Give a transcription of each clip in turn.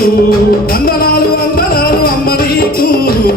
నీకు వందనాలు వందనాలు అమ్మ నీకు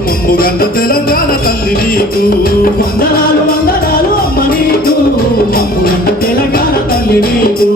మమ్ముగన్న తెలంగాణ తల్లి నీకు వందనాలు వందనాలు అమ్మ నీకు మమ్ముగన్న తెలంగాణ తల్లి నీకు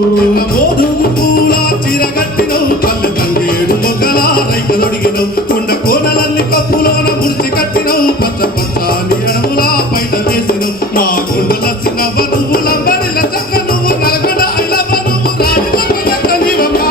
మోదుగు పూల చిరగట్టినవు పల్లె తంగేడు మొగ్గల రైకదొడిగినవు కొండ కోనలల్లి కప్పులోన ముడిచి కట్టినవు పచ్చ పచ్చాని అడవులా బయట వేసినవు మా కొండల చిన్నవ నువ్వు లంబడిల చక్క నువ్వు నల్గొండ ఐలవ నువ్వు రాజులక్క నీవమ్మా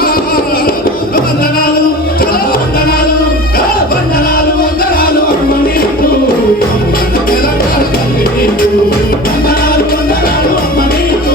వందనాలు చాలా వందనాలు వందనాలు వందనాలు అమ్మ నీకు మమ్ముగన్న తెలంగాణ తల్లి నీకు వందనాలు వందనాలు అమ్మ నీకు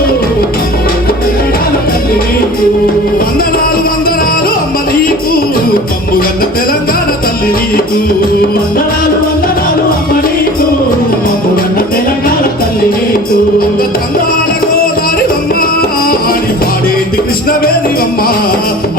మమ్ముగన్న తెలంగాణ తల్లి నీకు వందనాలు వందనాలు అమ్మ నీకు మమ్ముగన్న తెలంగాణ తల్లి నీకు వందనాలు వందనాలు అమ్మ నీకు మమ్ముగన్న తెలంగాణ తల్లి నీకు తందాల గోదారివమ్మ ఆడి పాడేటి కృష్ణవేణివమ్మ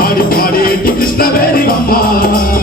ఆడి పాడేటి కృష్ణవేణివమ్మ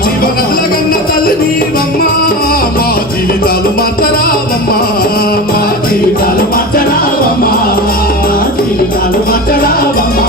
జీవనదుల గన్న తల్లి నీవమ్మ మా జీవితాలు మార్చరావమ్మ మా జీవితాలు మార్చరావమ్మా మా జీవితాలు మార్చరావమ్మా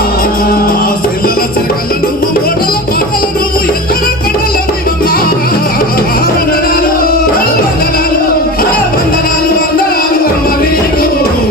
సెల్లల చెరకల నువ్వు మోటల పాటల నువ్వు ఎత్తల పంటల నీవమ్మ వందనాలు వందనాలు వందనాలు వందనాలు అమ్మ నీకు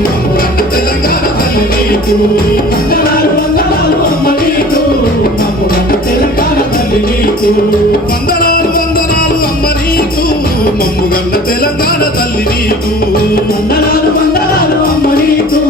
మమ్ముగన్న తెలంగాణ తల్లి నీకు వందనాలు వందనాలు అమ్మ నీకు మమ్ముగన్న తెలంగాణ తల్లి నీకు వందనాలు వందనాలు అమ్మ నీకు మమ్ముగన్న తెలంగాణ తల్లి నీకు వందనాలు వందనాలు అమ్మ నీకు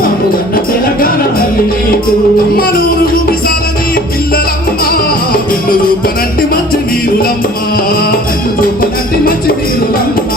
మమ్ముగన్న తెలంగాణ తల్లి నీకు మనూరు చూపిసాలని పిల్లలమ్మ వెన్ను రూపనంటి మంచి వీరులమ్మ రూపనంటి మంచి వీరులమ్మ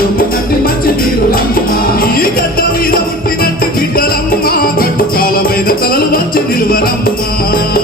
రూపనంటి మంచి వీరులమ్మ ఈ గడ్డ మీద పుట్టినట్టు బిడ్డలమ్మ గడ్డు కాలమైన తలలు మంచి నిలువరమ్మ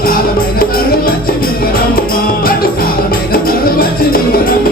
కాలమైన తరుడు మంచి నిలువరమ్మ గడ్డు కాలమైన తరుడు మంచి నిలువరమ్మ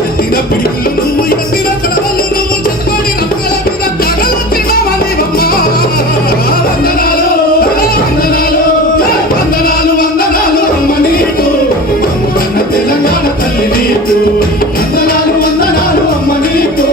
ఎత్తిన పిడుగులు నువ్వు ఎత్తిన కడవలు నువ్వు చదువుని రక్కల మీద తగలొచ్చినవనివమ్మ వందనాలు వందనాలు వందనాలు వందనాలు అమ్మ నీకు మమ్ముగన్న తెలంగాణ తల్లి నీకు వందనాలు వందనాలు అమ్మ నీకు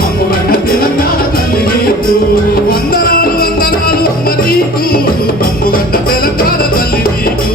మమ్ముగన్న తెలంగాణ తల్లి నీకు వందనాలు వందనాలు అమ్మ నీకు మమ్ముగన్న తెలంగాణ తల్లి నీకు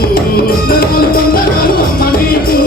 వందనాలు వందనాలు అమ్మ నీకు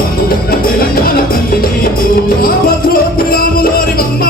మమ్ముగన్న తెలంగాణ తల్లి నీకు ఆ భద్రోపిరాములోనివమ్మ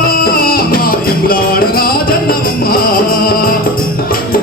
మా ఎంలాడ రాజన్నవమ్మ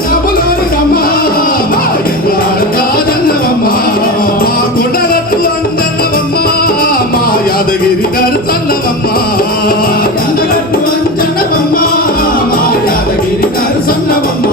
రాములోనివమ్మ మా ఎంలాడ రాజన్నవమ్మ మా కొండగట్టు అంజన్నవమ్మ మా యాదగిరి దర్శన్నవమ్మ అందగట్టు అంజన్నవమ్మ మా యాదగిరి నరసన్నవమ్మ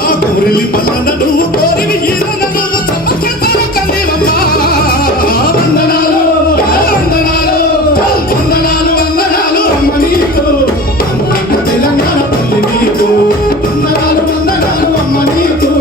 ఆ కోరిలి మల్లన్న నువ్వు కోరివి ఈరన నువ్వు చమత్కార కల్లివమ్మ వందనాలు వందనాలు వందనాలు వందనాలు అమ్మ నీకు మమ్ముగన్న తెలంగాణ తల్లి నీకు వందనాలు వందనాలు అమ్మ నీకు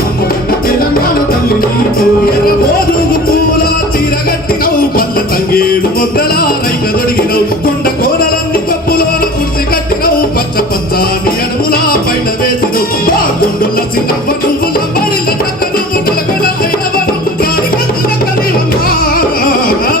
మమ్ముగన్న తెలంగాణ తల్లి నీకు ఎర్రబోదుగు పూల చీరగట్టినవు పల్లె తంగేడు మొగ్గల రైకదొడిగినవు కొండ కోనలన్నీ కప్పులోన కుర్చి కట్టినవు పచ్చ పచ్చాని అడవులా బయట వేసినవు ఆ గుండుల చిన్నవ్వ నువ్వు లంబడిల చక్క నువ్వు నలగడ ఐలవ నువ్వు గాడి కత్తులక్క నీవమ్మ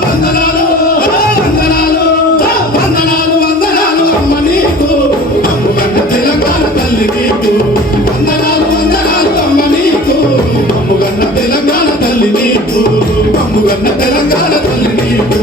వందనాలు వందనాలు వందనాలు వందనాలు అమ్మ నీకు మమ్ముగన్న తెలంగాణ తల్లి నీకు వందనాలు వందనాలు అమ్మ నీకు మమ్ముగన్న తెలంగాణ తల్లి నీకు మమ్ముగన్న తెలంగాణ తల్లి నీకు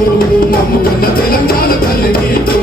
మమ్ముగన్న తెలంగాణ తల్లి నీకు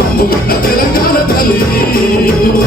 మమ్ముగన్న తెలంగాణ తల్లి నీకు